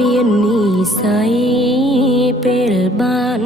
មាននិស័យពេលបាន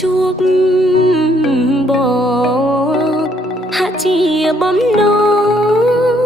ជួបបងហាក់ជាបំណង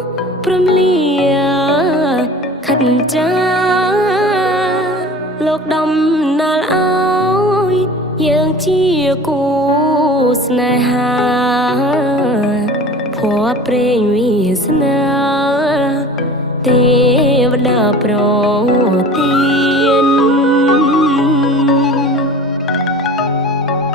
ព្រមលាខិតចាលោកដំណាលអើយយើងជាគូស្នេហាភ័ព្វព្រេងវាសនាទេវតាប្រទាន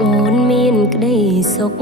អូនមានក្តីសុខ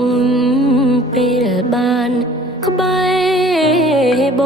ពេលបានក្បែរប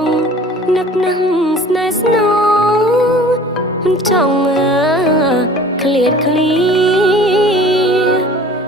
ងនឹកនឹងស្នេហ៍ស្នងមិនចង់ឃ្លាតឃ្លា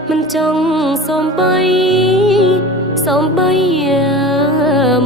មិនចង់សំបី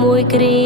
មួយគ្រា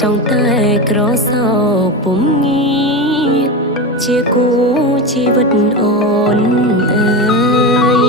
ចង់តែក្រសោបពុំងារជាគូជីវិតអូនអើយ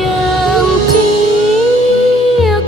យ៉ាងជា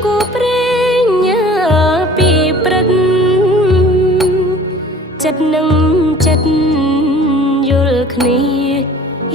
គូព្រេងពីព្រឹកចិត្តនឹងចិត្តយល់គ្នា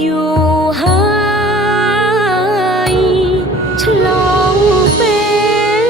យូរហើយឆ្លងពេល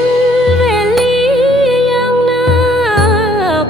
វេលាយ៉ាងណា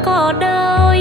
ក៏ដោយ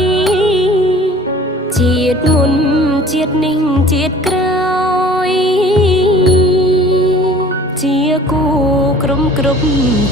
ជាតិមុនជាតិនេះជាតិក្រោយជាគូគ្រប់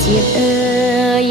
ជាតិអើយ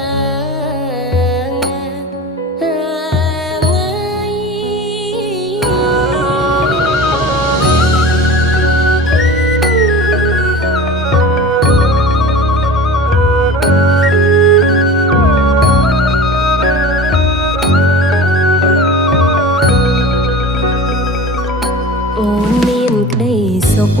សុខ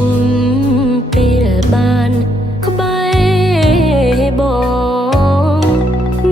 ពេលបានក្បែរបង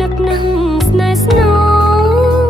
នឹកនឹងស្នេហ៍ស្នង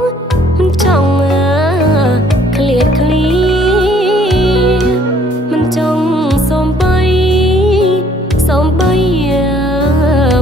មិនចង់ឃ្លាតឃ្លាមិនចង់សំបី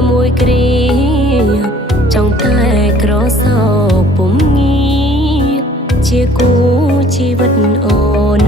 មួយគ្រាចង់តែក្រសោបពុំងារជាគូជីវិតអូន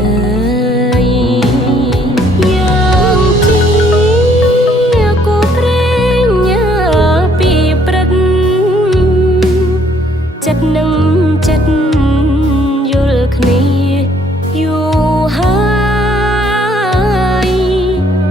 អើយចិត្តនឹងចិត្តយល់គ្នាយូរហើយ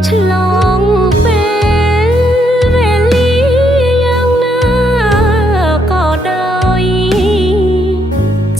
ឆ្លងពេលវេលាយ៉ាងណាក៏ដោយ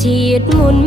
ជាតិមុន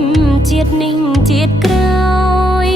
ជាតិនេះជាតិក្រោយ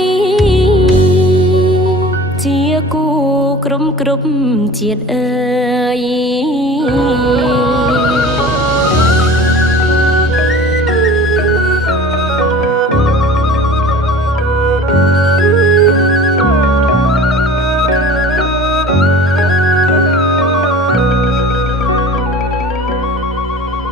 ជាគូគ្រប់ជាតិអើយ